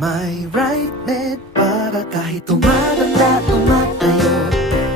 May right net para kahit tumatanda, tumatayo,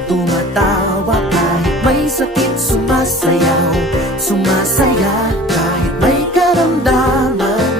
tumatawa kahit may sakit, sumasayaw, sumasaya kahit may karamdaman.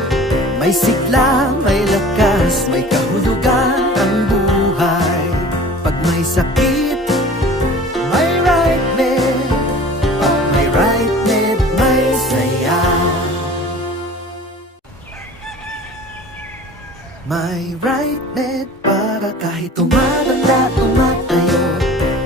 May sigla, may lakas, may kahulugan ang buhay. Pag may sakit, may right net. Pag may right net, may saya. May right net para kahit tumatanda, tumatayo,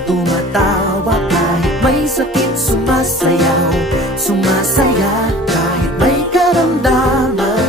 tumatawa kahit may sakit, sumasayaw, sumasaya kahit may karamdaman.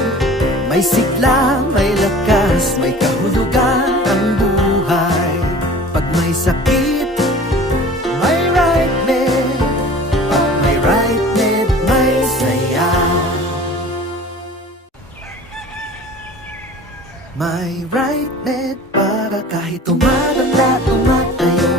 May sigla, may lakas, may kahulugan ang buhay. Pag may sakit, may right net. Pag may right net, may saya. May right net para kahit tumatanda, tumatayo,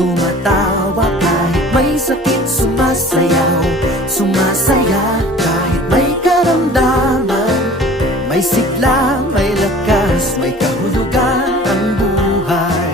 tumatawa kahit may sakit, sumasayaw, sumasaya kahit may karamdaman. May sigla, may lakas, may kahulugan ang buhay.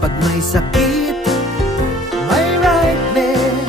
Pag may sakit, may right net.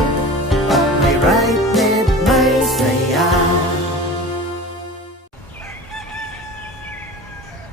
Pag may right net, may saya.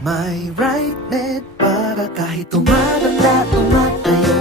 May right net para kahit tumatanda, tumatayo,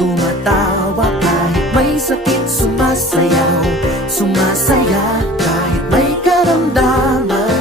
tumatawa kahit may sakit, sumasayaw, sumasaya kahit may karamdaman.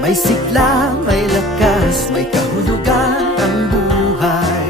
May sigla, may lakas, may kahulugan ang buhay.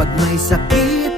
Pag may sakit,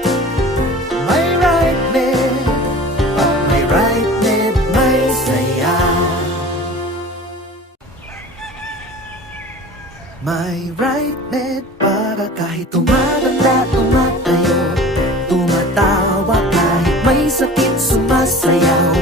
may right net. Pag may right net, may saya. May right net para kahit tumatanda, tumatayo, tumatawa kahit may sakit, sumasayaw,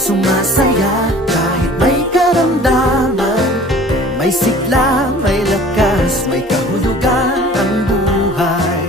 sumasaya kahit may karamdaman. May sigla, may lakas, may kahulugan ang buhay.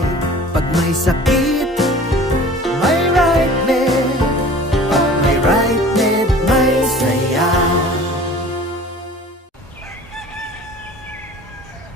Pag may sakit, may right net. Pag may right net, may saya.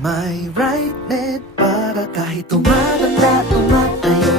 May right net para kahit tumatanda, tumatayo,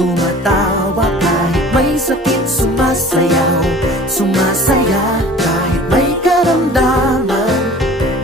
tumatawa kahit may sakit, sumasayaw, sumasaya kahit may karamdaman.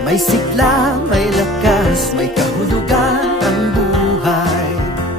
May sigla, may lakas, may kahulugan ang buhay.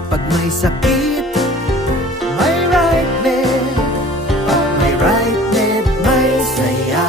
Pag may sakit, may right net. Pag may right net, may saya.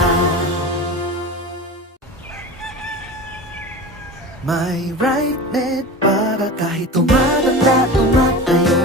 May right net para kahit tumatanda, tumatayo,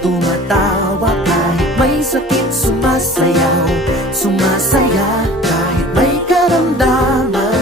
tumatawa kahit may sakit, sumasayaw, sumasaya kahit may karamdaman.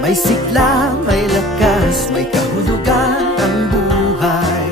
May sigla, may lakas, may kahulugan ang buhay.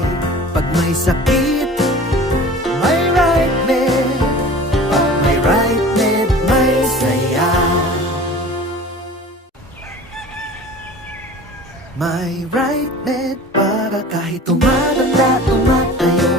Pag may sakit, may right net. Pag may right net, may saya. May right net para kahit tumatanda, tumatayo,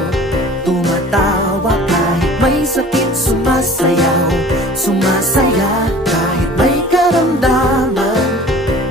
tumatawa kahit may sakit, sumasayaw, sumasaya kahit may karamdaman.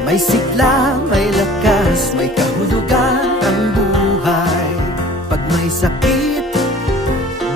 May sigla, may lakas, may kahulugan ang buhay. Pag may sakit,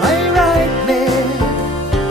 may right net.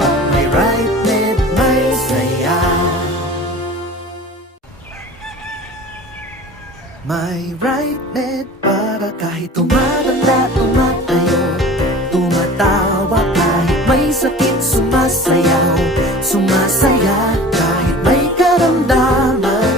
Pag may right net, may saya. May right net para kahit tumatanda, tumatayo, tumatawa kahit may sakit, sumasayaw, sumasaya kahit may karamdaman.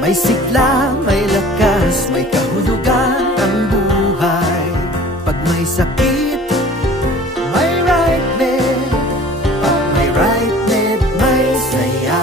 May sigla, may lakas, may kahulugan ang buhay. Pag may sakit, may right net. Pag may right net, may saya.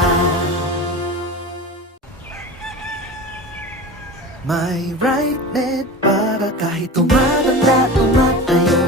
May right net para kahit tumatanda, tumatayo,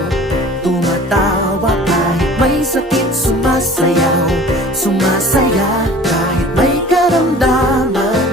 tumatawa kahit may sakit, sumasayaw, sumasaya kahit may karamdaman.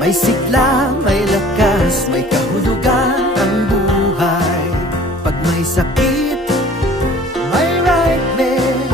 May sigla, may lakas, may kahulugan ang buhay. Pag may sakit, may right net.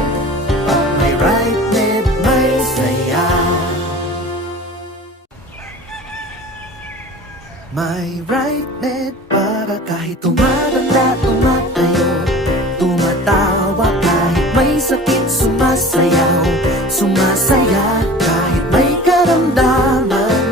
Pag may right net, may saya. May right net para kahit tumatanda, tumatayo, tumatawa kahit may sakit, sumasayaw, sumasaya kahit may karamdaman.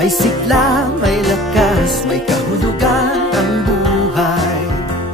May sigla, may lakas, may kahulugan ang buhay.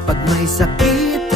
Pag may sakit,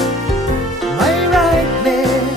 may right net.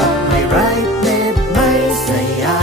Pag may right net, may saya.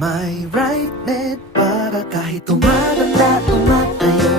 May right net para kahit tumatanda, tumatayo,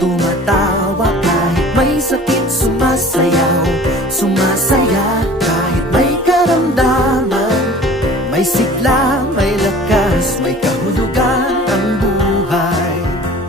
tumatawa kahit may sakit, sumasayaw, sumasaya kahit may karamdaman. May sigla, may lakas, may kahulugan ang buhay.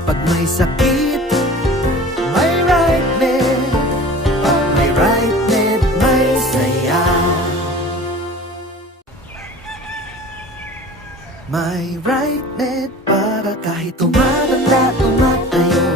Pag may sakit, may right net. Pag may right net, may saya. May right net para kahit tumatanda, tumatayo,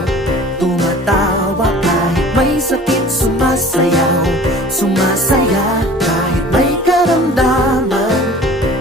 tumatawa kahit may sakit, sumasayaw, sumasaya kahit may karamdaman.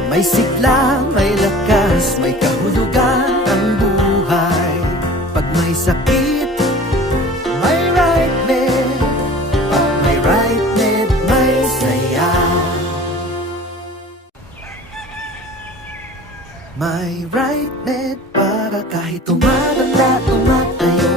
May sigla, may lakas, may kahulugan ang buhay. Pag may sakit, may right net. Pag may right net, may saya. May right net para kahit tumatanda, tumatayo,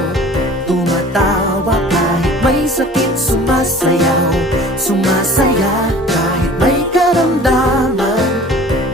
tumatawa kahit may sakit, sumasayaw, sumasaya kahit may karamdaman.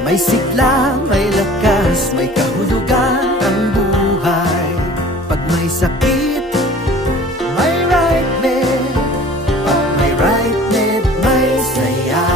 May sigla, may lakas, may kahulugan ang buhay. Pag may sakit, may right net. Pag may right net, may saya.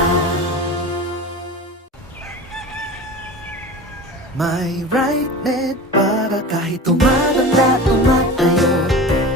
May right net para kahit tumatanda, tumatayo,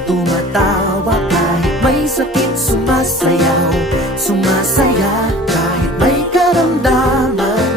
tumatawa kahit may sakit, sumasayaw, sumasaya kahit may karamdaman.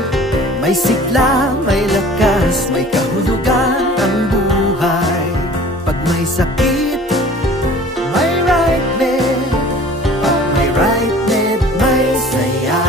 May sigla, may lakas, may kahulugan ang buhay. Pag may sakit, may right net. Pag may right net, may saya.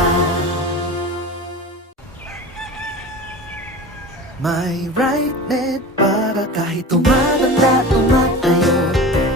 May right net para kahit tumatanda, tumatayo,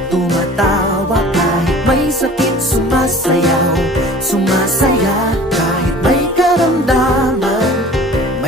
tumatawa kahit may sakit, sumasayaw, sumasaya kahit may karamdaman.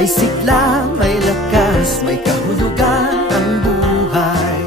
May sigla, may lakas, may kahulugan ang buhay.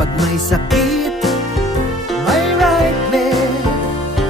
Pag may sakit, may right net.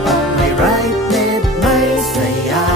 Pag may right net, may saya.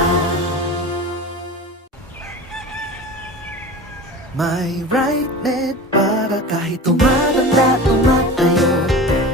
May right net para kahit tumatanda, tumatayo,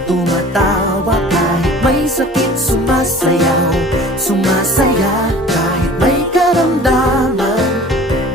tumatawa kahit may sakit, sumasayaw, sumasaya kahit may karamdaman.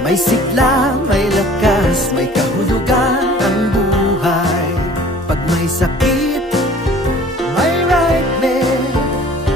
May sigla, may lakas, may kahulugan ang buhay. Pag may sakit, may right net.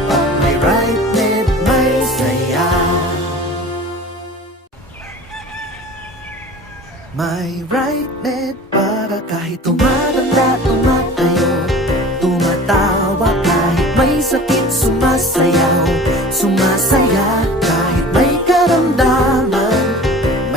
Pag may right net, may saya. May right net para kahit tumatanda, tumatayo, tumatawa kahit may sakit, sumasayaw, sumasaya kahit may karamdaman.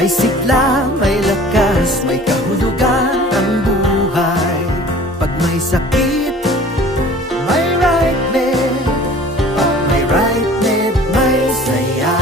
May sigla, may lakas, may kahulugan ang buhay. Pag may sakit, may right net. Pag may right net, may saya.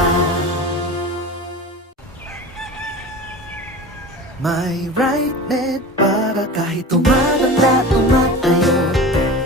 May right net para kahit tumatanda, tumatayo,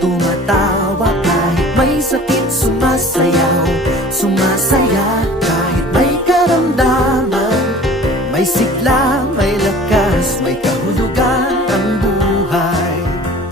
tumatawa kahit may sakit, sumasayaw, sumasaya kahit may karamdaman. May sigla, may lakas, may kahulugan ang buhay.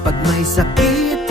Pag may sakit,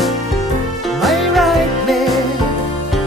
may right net.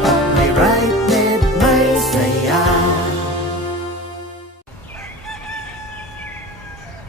Pag may right net, may saya.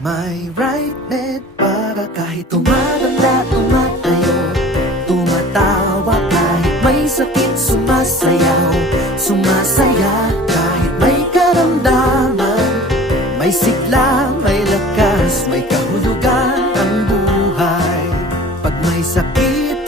May right net para kahit tumatanda, tumatayo, tumatawa kahit may sakit, sumasayaw, sumasaya kahit may karamdaman. May sigla, may lakas, may kahulugan ang buhay. Pag may sakit,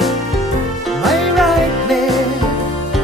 may right net.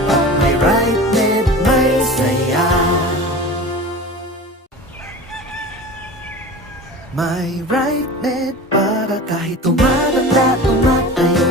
Pag may right net, may saya. May right net para kahit tumatanda, tumatayo,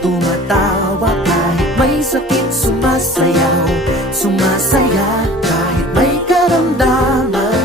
tumatawa kahit may sakit, sumasayaw, sumasaya kahit may karamdaman.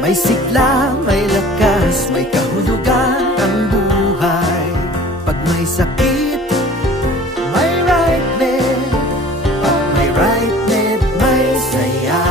May sigla, may lakas, may kahulugan ang buhay. Pag may sakit, may right net. Pag may right net, may saya.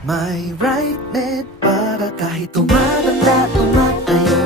May right net para kahit tumatanda, tumatayo,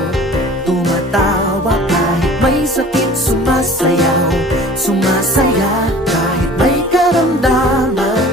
tumatawa kahit may sakit, sumasayaw, sumasaya kahit may karamdaman.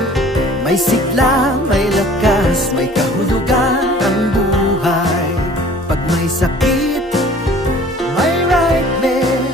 May sigla, may lakas, may kahulugan ang buhay. Pag may sakit, may right net.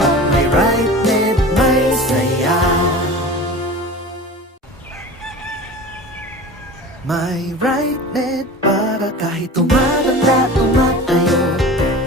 Pag may right net, may saya. May right net para kahit tumatanda, tumatayo,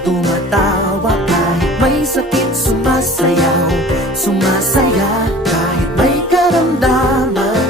tumatawa kahit may sakit, sumasayaw, sumasaya kahit may karamdaman.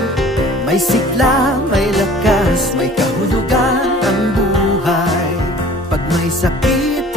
May sigla, may lakas, may kahulugan ang buhay. Pag may sakit,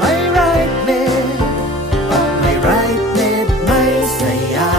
may right net. Pag may right net, may saya.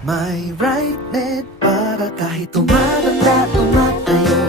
May right net para kahit tumatanda, tumatayo,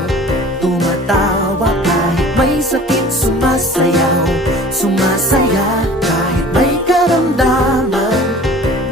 tumatawa kahit may sakit, sumasayaw, sumasaya kahit may karamdaman.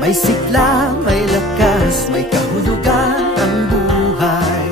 May sigla, may lakas, may kahulugan ang buhay.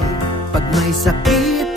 Pag may sakit,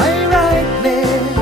may right net.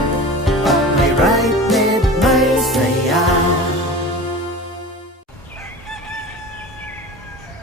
Pag may right net, may saya.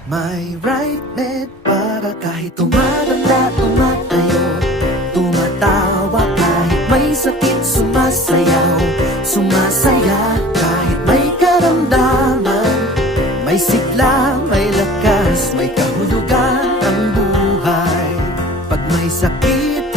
May right net para kahit tumatanda, tumatayo, tumatawa kahit may sakit, sumasayaw, sumasaya kahit may karamdaman. May sigla, may lakas, may kahulugan ang buhay. Pag may sakit,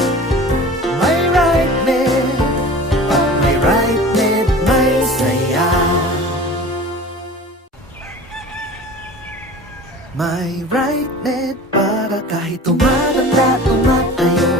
may right net. Pag may right net, may saya. May right net para kahit tumatanda, tumatayo,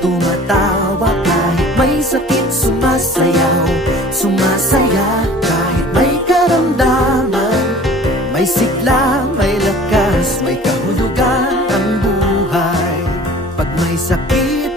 tumatawa kahit may sakit, sumasayaw, sumasaya kahit may karamdaman. May sigla, may lakas, may kahulugan ang buhay. Pag may sakit,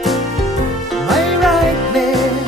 may right net.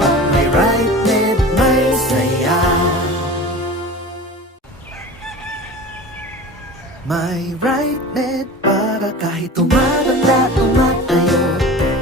Pag may right net, may saya. May right net para kahit tumatanda, tumatayo,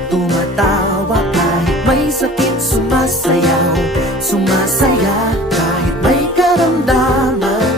tumatawa kahit may sakit, sumasayaw, sumasaya kahit may karamdaman.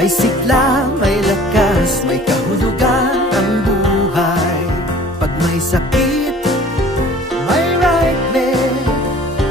May sigla, may lakas, may kahulugan ang buhay. Pag may sakit, may right net.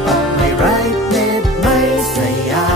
Pag may right net, may saya.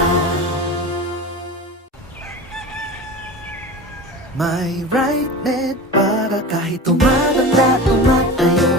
May right net para kahit tumatanda, tumatayo,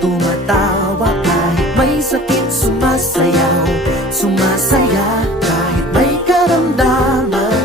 tumatawa kahit may sakit, sumasayaw, sumasaya kahit may karamdaman.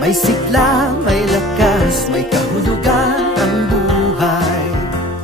May sigla, may lakas, may kahulugan ang buhay.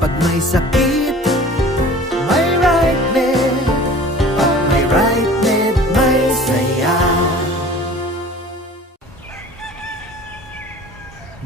Pag may sakit, may right net. Pag may right net, may saya.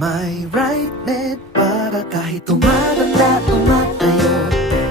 May right net para kahit tumatanda, tumatayo,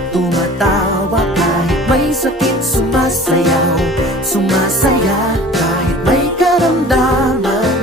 tumatawa kahit may sakit, sumasayaw, sumasaya kahit may karamdaman.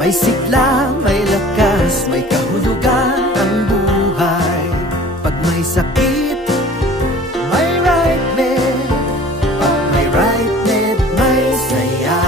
May sigla, may lakas, may kahulugan ang buhay. Pag may sakit, may right net. Pag may right net, may saya.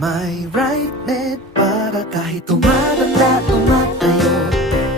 May right net para kahit tumatanda, tumatayo,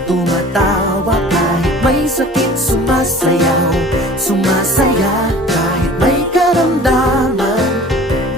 tumatawa kahit may sakit, sumasayaw, sumasaya kahit may karamdaman.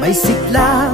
May sigla,